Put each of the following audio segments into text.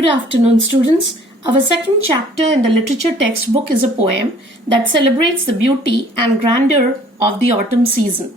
Good afternoon, students. Our second chapter in the literature textbook is a poem that celebrates the beauty and grandeur of the autumn season.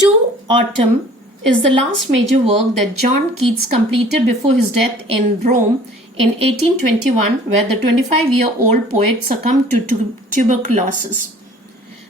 To Autumn is the last major work that John Keats completed before his death in Rome in 1821, where the 25-year-old poet succumbed to tuberculosis.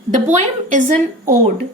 The poem is an ode.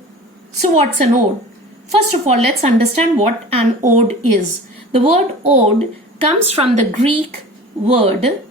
So what's an ode? First of all, let's understand what an ode is. The word ode comes from the Greek word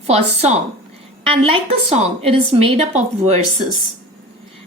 for song, and like a song, it is made up of verses.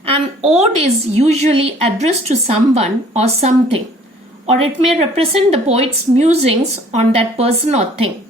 An ode is usually addressed to someone or something, or it may represent the poet's musings on that person or thing.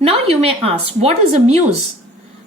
Now you may ask, what is a muse?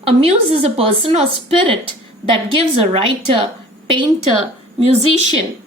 A muse is a person or spirit that gives a writer, painter, musician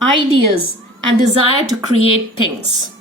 ideas and desire to create things.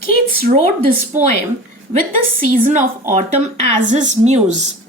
Keats wrote this poem with the season of autumn as his muse.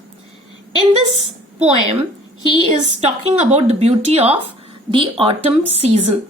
In this poem, he is talking about the beauty of the autumn season.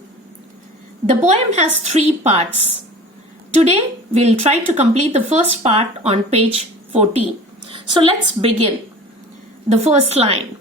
The poem has 3 parts. Today, we'll try to complete the first part on page 14. So let's begin. The first line.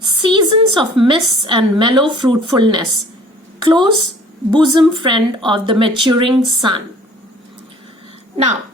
Seasons of mists and mellow fruitfulness, close bosom friend of the maturing sun. Now,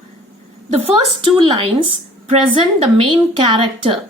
the first 2 lines present the main character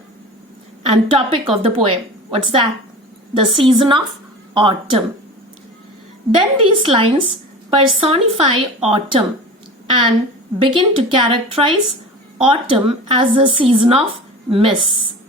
and topic of the poem. What's that? The season of autumn. Then these lines personify autumn and begin to characterize autumn as the season of mists.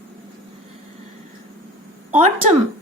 Autumn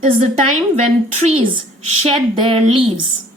is the time when trees shed their leaves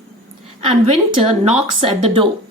and winter knocks at the door.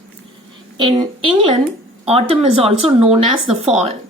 In England, autumn is also known as the fall.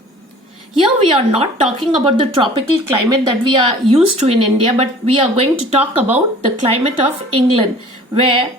Here we are not talking about the tropical climate that we are used to in India, but we are going to talk about the climate of England, where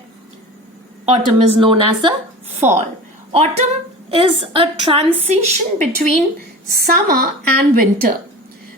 autumn is known as the fall. Autumn is a transition between summer and winter.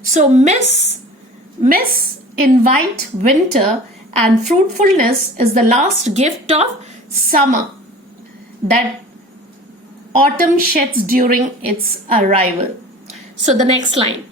So mists invite winter, and fruitfulness is the last gift of summer that autumn sheds during its arrival. So the next line.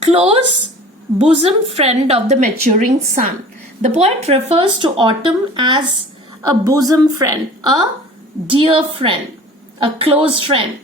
Close bosom friend of the maturing sun. The poet refers to autumn as a bosom friend, a dear friend, a close friend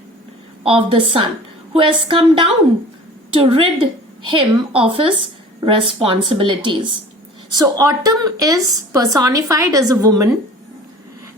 of the sun who has come down to rid him of his responsibilities. So autumn is personified as a woman,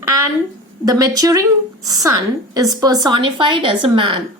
and the maturing sun is personified as a man.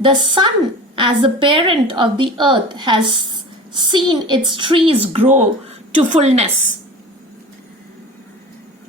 The sun, as the parent of the earth, has seen its trees grow to fullness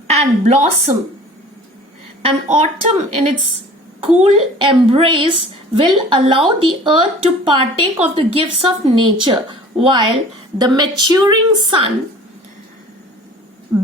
and blossom. And autumn, in its cool embrace, will allow the earth to partake of the gifts of nature, while the maturing sun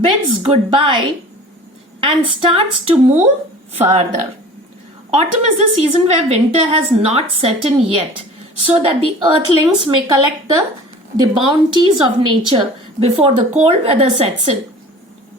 bids goodbye and starts to move further. Autumn is the season where winter has not set in yet, so that the earthlings may collect the bounties of nature before the cold weather sets in.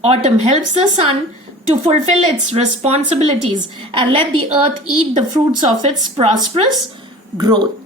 Autumn helps the sun to fulfill its responsibilities and let the earth eat the fruits of its prosperous growth.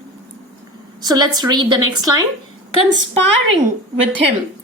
So let's read the next line. Conspiring with him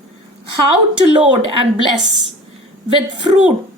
how to load and bless with fruit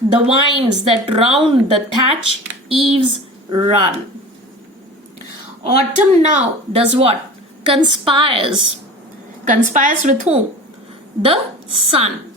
the vines that round the thatch eaves run. Autumn now does what? Conspires. Conspires with whom? The sun.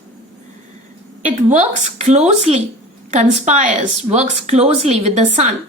It works closely, works closely with the sun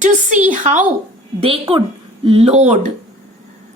to see how they could load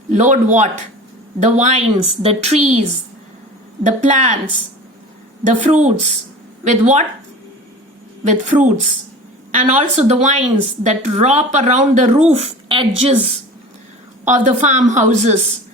what? The vines, the trees, the plants, the fruits. With what? With fruits. And also the vines that wrap around the roof edges of the farmhouses.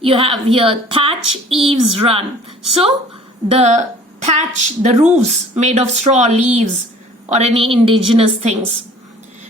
You have here thatch eaves run. So the thatch, the roofs made of straw, leaves, or any indigenous things.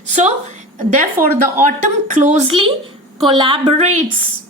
So therefore the autumn closely collaborates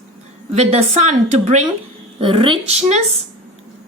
with the sun to bring richness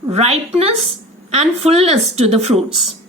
ripeness and fullness to the fruits.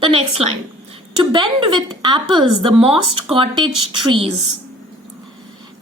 The next line. To bend with apples the mossed cottage trees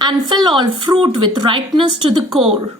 and fill all fruit with ripeness to the core.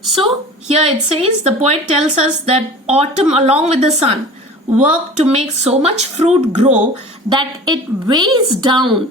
So here it says, the poet tells us that autumn along with the sun work to make so much fruit grow that it weighs down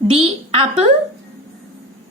the apple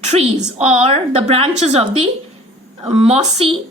trees or the branches of the mossy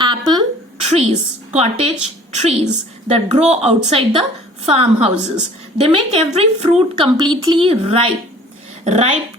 apple trees, cottage trees that grow outside the farmhouses. They make every fruit completely ripe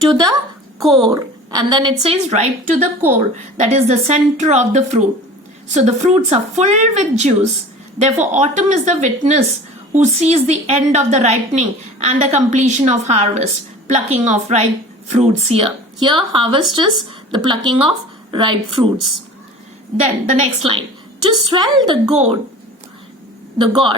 to the core. And then it says ripe to the core, that is the center of the fruit. So the fruits are full with juice. Therefore, autumn is the witness who sees the end of the ripening and the completion of harvest, plucking of ripe fruits here. Here, harvest is the plucking of ripe fruits. Then the next line. To swell the god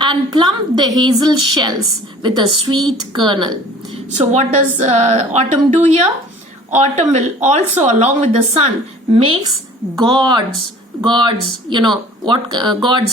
and plump the hazel shells with a sweet kernel. So what does autumn do here? Autumn will also, along with the sun, makes gods, gods,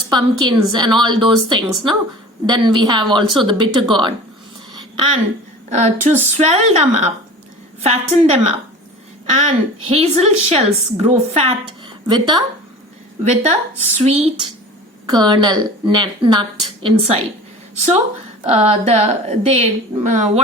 pumpkins and all those things. No? Then we have also the bitter gourd. And to swell them up, fatten them up, and hazel shells grow fat with a sweet kernel nut inside. So what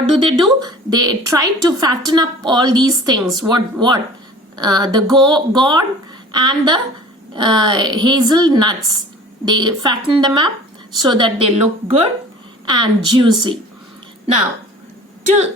do? They try to fatten up all these things. The gourd and the hazel nuts. They fatten them up so that they look good and juicy. Now,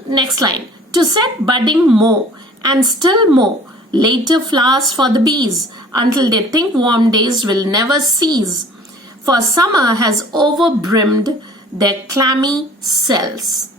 next line. To set budding more and still more later flowers for the bees until they think warm days will never cease. For summer has overbrimmed their clammy cells.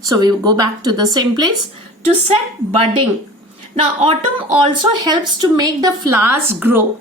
So we will go back to the same place. To set budding. Now autumn also helps to make the flowers grow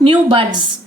new buds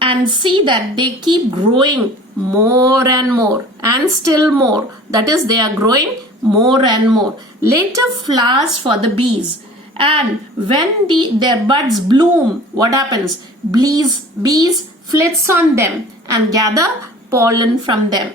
and see that they keep growing more and more and still more. That is, they are growing more and more. Later flowers for the bees. And when their buds bloom, what happens? Bees flits on them and gather pollen from them.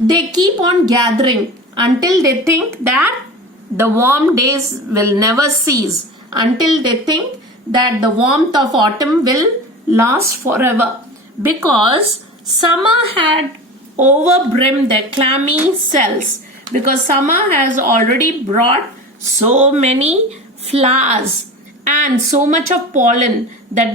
They keep on gathering until they think that the warm days will never cease, until they think that the warmth of autumn will last forever, because summer had overbrimmed their clammy cells, because summer has already brought so many flowers and so much of pollen that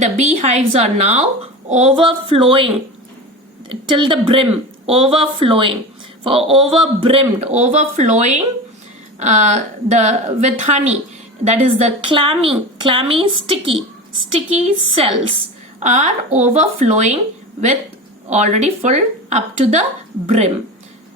the beehives are now overflowing till the brim, overflowing with honey. That is the clammy sticky cells are overflowing with already full up to the brim.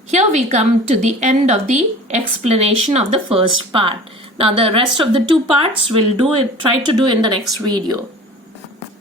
Here we come to the end of the explanation of the first part. Now the rest of the two parts we'll try to do in the next video.